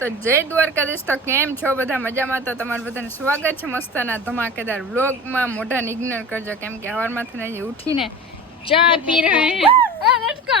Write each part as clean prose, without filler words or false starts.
તો જય દ્વારકાધીશ. તો કેમ છો બધા? મજામાં? તો તમારું બધાને સ્વાગત છે મસ્તના ધમાકેદાર વ્લોગમાં. મોઢાને ઇગ્નોર કરજો કેમ કે સવારમાં થઈને ઉઠીને ચા પી રહે हैं। लटका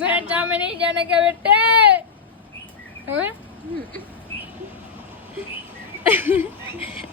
मेरा चा में नहीं जाने का बेटे। હવે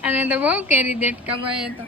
अरे तो वो कैरी देटका भाई तो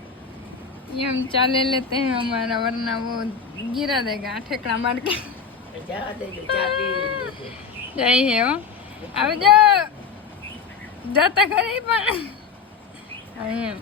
ये हम चा ले लेते हैं हमारा, वरना वो गिरा देगा ठेकड़ा मार के। જઈ હે હો, આવજો. જતા ખરી પણ એમ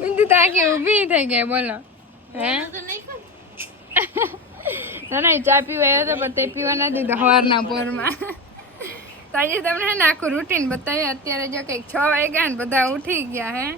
બિંદુ તાકે ઊભી થઈ ગઈ. બોલો હે ના ચા પીવા આવ્યો તો પણ તે પીવા ના દીધો સવારના પોરમાં. તો આજે તમને હે ને આખું રૂટીન બતાવ્યું. અત્યારે જો કંઈક 6 વાગ્યા ને બધા ઉઠી ગયા હે.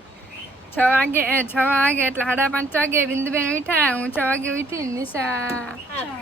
6 વાગે એટલે 5:30 વાગે બિંદુબેન ઉઠ્યા. હું 6 વાગે ઉઠી. નિશા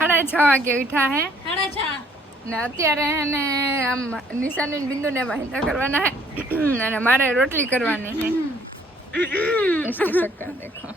6:30 વાગે ઉઠ્યા હે. 6:30 ને અત્યારે હે ને આમ નિશાની બિંદુને વાંધા કરવાના હે અને મારે રોટલી કરવાની હે. इसकी शक्कर देखो.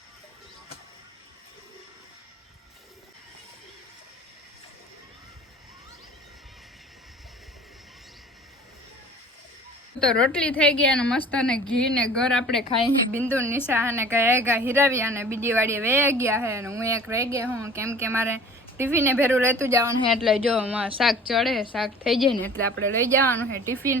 તો રોટલી થઈ ગઈ અને મસ્ત અને ઘી ને ઘર આપણે ખાઈ. બિંદુ નિશા અને ગયા હિરાવી અને બીજી વાડીએ વહી ગયા છે અને હું એક રહી ગઈ હું કેમ કે મારે ટિફિને ભેરું લેતું જવાનું છે. એટલે જો શાક ચડે, શાક થઈ જાય ને એટલે આપણે લઈ જવાનું છે ટિફિન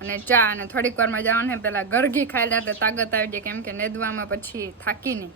અને ચા. અને થોડીક વારમાં જવાનું છે. પહેલાં ઘર ઘી ખાઈ લે એટલે તાકાત આવી જાય કેમ કે નેદવામાં પછી થાકી નહીં.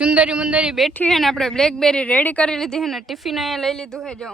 સુંદરી મુંદરી બેઠી છે ને આપણે બ્લેકબેરી રેડી કરી લીધી છે ને ટિફિન અહીંયા લઈ લીધું છે. જો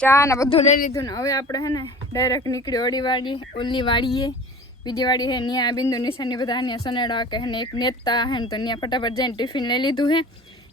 ચા ને બધું લઈ લીધું ને હવે આપણે છે ને ડાયરેક્ટ નીકળી ઓલી વાડીએ બીજી વાડી છે ત્યાં બિંદુ નિશાની બધા ત્યાં સનેડા કે ને એક નેતા હે ને તો ત્યાં ફટાફટ જઈને ટિફિન લઈ લીધું છે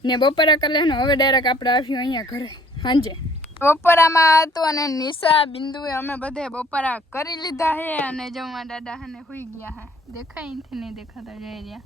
ને બપોરા કરી લે ને હવે ડાયરેક્ટ આપણે આવ્યું અહીંયા ઘરે સાંજે. બપોરામાં હતું અને નિશા બિંદુએ અમે બધે બપોરા કરી લીધા છે અને જમવા દાદા હે ને સુઈ ગયા હે. દેખાય નથી, નહીં દેખાતા જઈ રહ્યા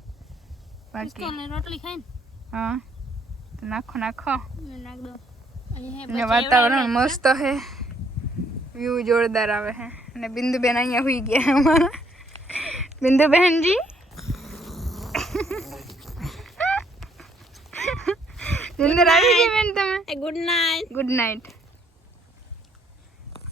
બાકી રોટલી ખાઈ. હા તો નાખો નાખ દો. વાતાવરણ મસ્ત છે, વ્યૂ જોરદાર આવે છે અને બિંદુબેન અહીંયા સુઈ ગયા અમારા. બિંદુબહેનજી નિંદર આવી ગઈ બેન? તમે ગુડ નાઇટ. Good night.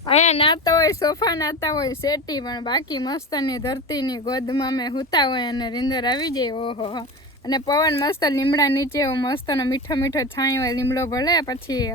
અહીંયા નાતા હોય સોફા, નાતા હોય સેટી, પણ બાકી મસ્તની ધરતીની ગોદમાં મેં હુતા હોય અને નિંદર આવી જાય. ઓહો. અને પવન મસ્ત લીમડા નીચે એવો મસ્તનો મીઠો મીઠો છાંય હોય. લીમડો ભલે પછી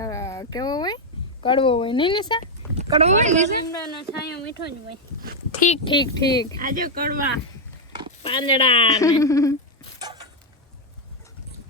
કેવો હોય, કડવો હોય. નહીં નિશા? કડવો હોય ને લીમડાનો છાંયો મીઠો જ હોય. ઠીક ઠીક ઠીક. આજે કડવા પાંદડા.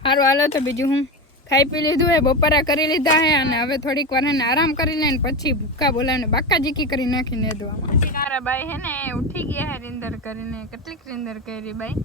સારું હાલો તો બીજું હું ખાઈ પી લીધું હે, બપોરા કરી લીધા હે અને હવે થોડીક વાર એને આરામ કરી લે ને પછી ભૂક્કા બોલાવીને બાકાજીકી કરી નાખીને નેદવામાં. પછી મારા બાઈ હે ને ઉઠી ગયા હે રીંદર કરીને. કેટલીક રીંદર કરી બાઈ?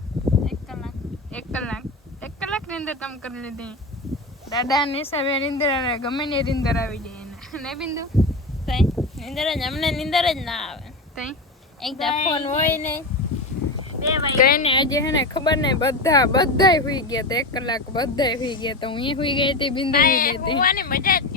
1 કલાક રીંદર તમે કરી લીધી. દાદા નિશા બે રીંદર ગમે ને રીંદર આવી જાય એને. ને બિંદુ નીંદર જ અમને નીંદર જ ના આવે. તઈ એકદમ ફોન હોય ને કઈ ને આજે હે ને ખબર નહીં બધાય સુઈ ગયા. 1 કલાક બધાય સુઈ ગયા. તો હું સુઈ ગઈ હતી, બિંદુ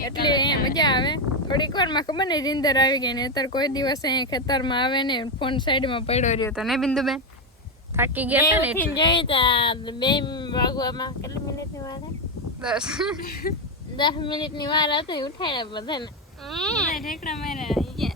એટલે મજા આવે. થોડીક વારમાં ખબર નહીં રીંદર આવી ગઈ ને. અત્યારે કોઈ દિવસ અહીંયા ખેતરમાં આવે ને ફોન સાઈડમાં પડ્યો રહ્યો તો ને બિંદુબેન થાકી ગયા ને 2 વાગવામાં કેટલી મિનિટની વાર? 10 મિનિટની વાર હતી. ઉઠાડ્યા બધાને ઠેકડા માર્યા. હજી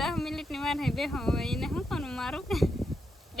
10 મિનિટની વાર હે બેહો. એને શું કરું મારું કે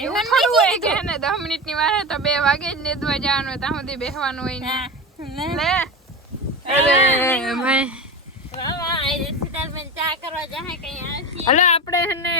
એવું થોડું હોય કે ને 10 મિનિટની વાર હે તો 2 વાગે જ નેદવા જવાનું હોય. ત્યાં સુધી બેસવાનું હોય ને. લે અરે ભાઈ હલો આપણે હે ને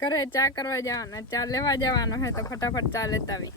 ઘરે ચા કરવા જવાના, ચા લેવા જવાનો હે તો ફટાફટ ચા લેતા આવી.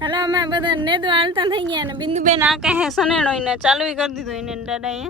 હલો અમે બધા નેદવા હાલતા થઈ ગયા ને બિંદુબેન આ કહે સનેડો એને ચાલુ કરી દીધો એને દાદાએ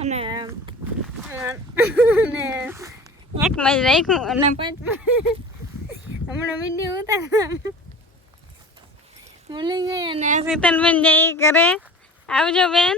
અને એક માં જ રાખ્યું અને હમણાં વિડીયો ઉતાર ભૂલી ગઈ અને શીતલબેન જઈ કરે. આવજો બેન.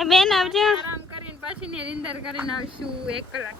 એ બેન આવજો. આરામ કરીને પાછી ને રીંદર કરીને આવશું 1 કલાક.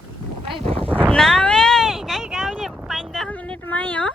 ના હવે કઈક આવજે 5-10 મિનિટમાં અહીં.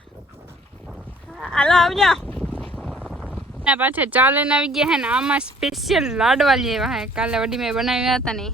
હાલો આવજો. પાછા ચા લઈને આવી ગયા હે ને. આમાં સ્પેશિયલ લાડવા લેવા હે. કાલે વડી મેં બનાવ્યા હતા ને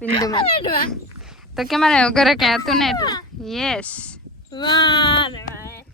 બિંદુમાં તો કે મારે ઘરે કઈ હતું ને એટલે યસ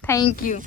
થેન્ક યુ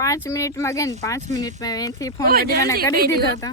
5 મિનિટમાં ગઈ ને 5 મિનિટમાં અહીંથી ફોન વડીવાને કરી દીધો હતો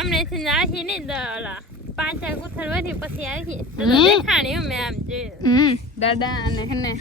અમને નાખી નહીં દોલા 5 ઉથલ વધી પછી આવી દેખાણી અમે આમ જોયું દાદા અને હેને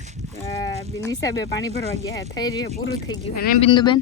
નિશાબે પાણી ભરવા ગયા થઈ રહ્યું પૂરું થઈ ગયું હે ને બિંદુબેન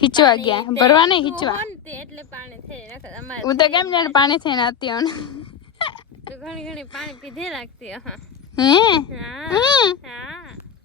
ખીચવા ગયા ભરવા નહીં ખીચવા એટલે પાણી થઈ અમારે હું તો કેમ જાણે પાણી થઈને આતી આવ તો ઘણી પાણી પીધે રાખતી હા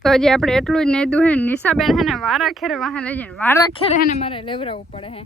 તો હજી આપણે એટલું જ નહીં હે નિશાબેન હે ને વારા ખેરે વાહે લઈ જાય વારા ખેરે હે ને મારે લેવરાવવું પડે હે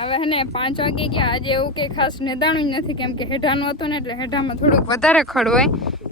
હવે હે ને 5 વાગે ગયા આજે એવું કંઈ ખાસ નિદાણું જ નથી કેમ કે હેઠાનું હતું ને એટલે હેઠામાં થોડુંક વધારે ખડ હોય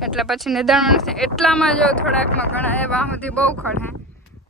એટલે પછી નિદાણું નથી એટલામાં જો થોડાકમાં ઘણા એ વાહ સુધી બહુ ખડ હે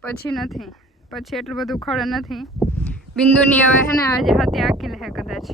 પછી નથી પછી એટલું બધું ખડ નથી બિંદુની હવે હે ને આજે હાથી આખી લે કદાચ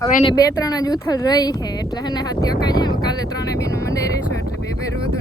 હવે એને 2-3 જ ઉથલ રહી છે એટલે હે ને હાથી અકાઈ જાય કાલે 3 બેનું મંડાઈ રહીશું એટલે 2 ભેરું વધુ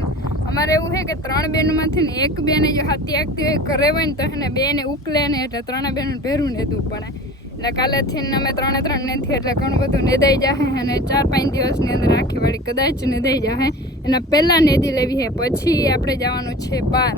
અમારે એવું છે કે 3 બેનમાંથી ને 1 બેને જો હાથી આગતી હોય ઘરે હોય ને તો હે ને 2 ને ઉકલે ને એટલે 3 બેનું ભેરું નેદવું પડે એટલે કાલેથી અમે 3 નથી એટલે ઘણું બધું નેદાઈ જાય અને 4-5 દિવસની અંદર આખી વાળી કદાચ નેદાઈ જાય એના પહેલાં નેદી લેવી છે પછી આપણે જવાનું છે બહાર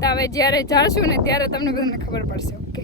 તો હવે જ્યારે જાશું ને ત્યારે તમને બધાને ખબર પડશે ઓકે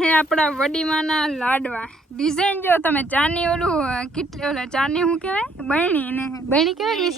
હે આપણા વડીમાના લાડવા ડિઝાઇન જો તમે ચાની ઓલું કેટલી ઓલા ચાની શું કહેવાય બહેણી ને બહેણી કહેવાય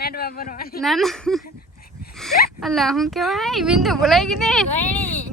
લાડવા ભરવાની ના ના અલા શું કહેવાય બિંદુ ભૂલાઈ ગઈ ને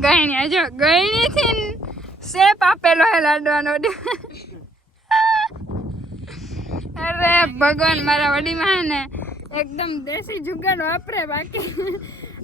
ગયણી આજો ગયણી થી શેપ આપેલો હે લાડવાનો અરે ભગવાન મારા વડીમાં ને એકદમ દેશી જુગાડ વાપરે બાકી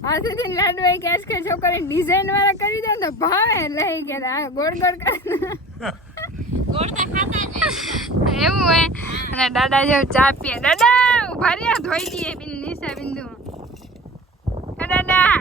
આ સુધી લાડવા કે આજ કે છોકરી ડિઝાઇન વાળા કરી દે તો ભાવે લઈ ગયા ગોળ ગોળ કરી એવું હોય અને દાદા જેવું ચા પીએ દાદા ઉભા રહ્યા ધોઈ દઈએ નિશા બિંદુ દાદા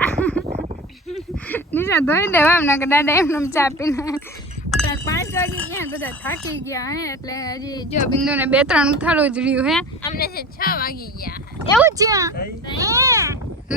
નિશા ધોઈ દેવા એમ ના કે દાદા એમને ચા પીને 5 વાગે ગયા બધા થાકી ગયા હે એટલે હજી જો બિંદુને 2-3 ઉથાળું જ રહ્યું હે અમને 6 વાગી ગયા એવું છે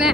લે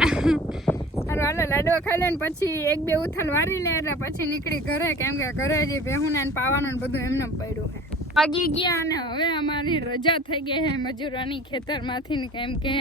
હાલો લાડવા ખાઈ લે ને પછી 1-2 ઉથલ વારી લે એટલે પછી નીકળી ઘરે કેમ કે ઘરે જે બેહુને પાવાનું ને બધું એમને પડ્યું છે વાગી ગયા અને હવે અમારી રજા થઈ ગઈ છે મજૂરોની ખેતરમાંથી ને કેમ કે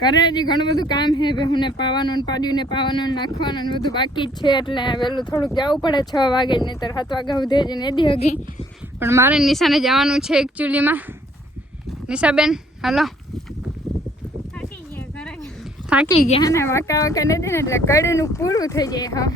ઘરે હજી ઘણું બધું કામ છે બેહુને પાવાનું પાડ્યું ને પાવાનું નાખવાનું ને બધું બાકી જ છે એટલે વહેલું થોડુંક જવું પડે 6 વાગે જ નહીંતર 7 વાગ્યા સુધી જ નેદી હગી પણ મારે નિશાને જવાનું છે એકચ્યુઅલીમાં નિશાબેન હાલો થાકી ગયા ને વાંકા નથી ને એટલે કડીનું પૂરું થઈ જાય હા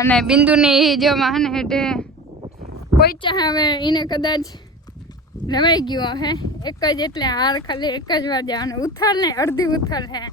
અને બિંદુને એ જોવા હે ને હેઠે પહોંચ્યા હવે એને કદાચ લેવાઈ ગયો હે એક જ એટલે હાર ખાલી એક જ વાર જવાનું ઉથલ ને અડધી ઉથલ હે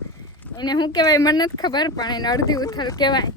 એને શું કહેવાય મને નથી ખબર પણ એને અડધી ઉથલ કહેવાય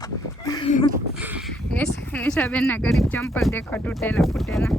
નિશાબેનના ગરીબ ચંપલ દેખો તૂટેલા ફૂટેલા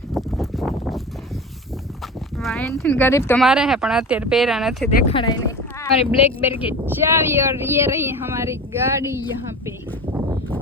વાયનથી ગરીબ તો મારે है પણ અત્યારે પહેરા નથી દેખાડાય નહીં हमारी ब्लैकबेरी की चाबी और ये रही हमारी गाड़ी यहाँ पे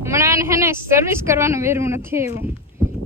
हमारा है ने सर्विस करवानो वेरू નથી એવું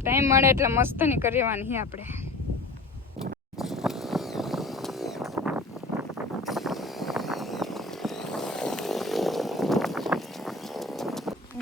ટાઈમ મળે એટલે મસ્તની કરવાની છે આપણે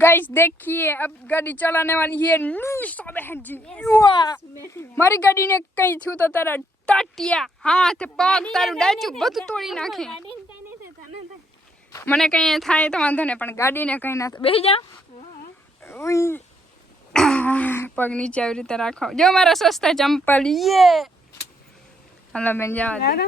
गाइस देखिए अब गाड़ी चलाने वाली है निशा बहन जी मारी गाड़ी ने कहीं छू तो तेरा टाटिया हाथ पग तारू डाचू બધું તોડી નાખે મને કઈ થાય તો વાંધો નહીં પણ ગાડીને કઈ ના બેસી જા પગ નીચે આવી રીતે રાખો જો મારા સસ્તા ચંપલ યે હાલો બેન જવા દે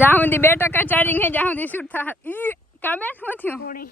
જ્યાં સુધી 2% ચાર્જિંગ હે જ્યાં સુધી શૂટ થા કા બેન શું થયું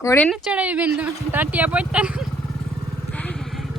ઘોડી ને ચડાવી બેન તમે ટાટિયા પહોંચતા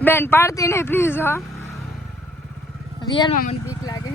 બેન પાડતી નહીં પ્લીઝ હા રિયલમાં મને બીક લાગે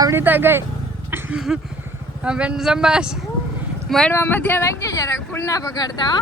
આવડી તો ગઈ હવે જબાસ મળવામાં ધ્યાન રાખજે જરા ફૂલ ના પકડતા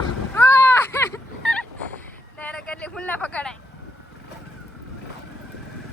ત્યારે કેટલી ફૂલ ના પકડાય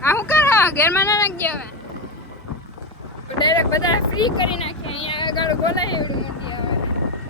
આ શું કરો ઘેરમાં ના નાખજે હવે ડાયરેક્ટ બધા ફ્રી કરી નાખીએ અહીંયા આગળ બોલાય એવડી મોટી આવે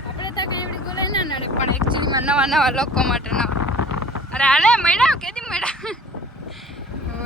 આપણે તો કઈ એવડી બોલાય ના નડે પણ એકચ્યુઅલીમાં નવા લોકો માટે નવા અરે હાલે મળ્યા કેદી મળ્યા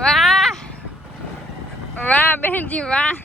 વાહ વાહ બહેનજી વાહ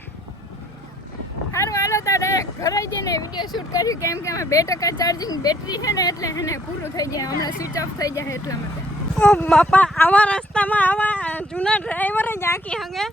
સારું હાલો તા ડાયરેક્ટ ઘરે જઈને વિડીયો શૂટ કર્યું કેમ કે એમાં 2% ચાર્જિંગ બેટરી છે ને એટલે એને પૂરું થઈ જાય હમણાં સ્વિચ ઓફ થઈ જાય એટલા માટે ઓ બાપા આવા રસ્તામાં આવા જૂના ડ્રાઈવર જ આખી હગે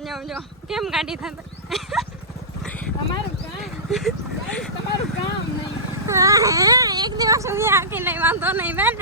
જો જો કેમ ગાડી થતા તમારું કામ નહીં એક દિવસ સુધી આખી નહીં વાંધો નહીં બેન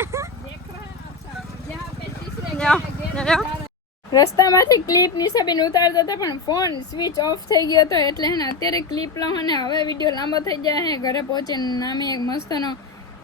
રસ્તામાંથી ક્લિપ નિશાબેન ઉતારતા હતા પણ ફોન સ્વિચ ઓફ થઈ ગયો હતો એટલે હે ને અત્યારે ક્લિપ લો અને હવે વિડીયો લાંબો થઈ જાય હે ઘરે પહોંચે નામે એક મસ્તનો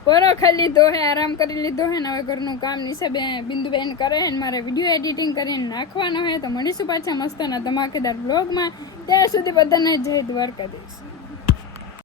પરો ખાઈ લીધો હે આરામ કરી લીધો હે ને હવે ઘરનું કામ નિશાબે બિંદુબેન કરે હે ને મારે વિડીયો એડિટિંગ કરીને નાખવાનો હે તો મળીશું પાછા મસ્તના ધમાકેદાર બ્લોગમાં ત્યાં સુધી બધાને જય દ્વારકાધીશ.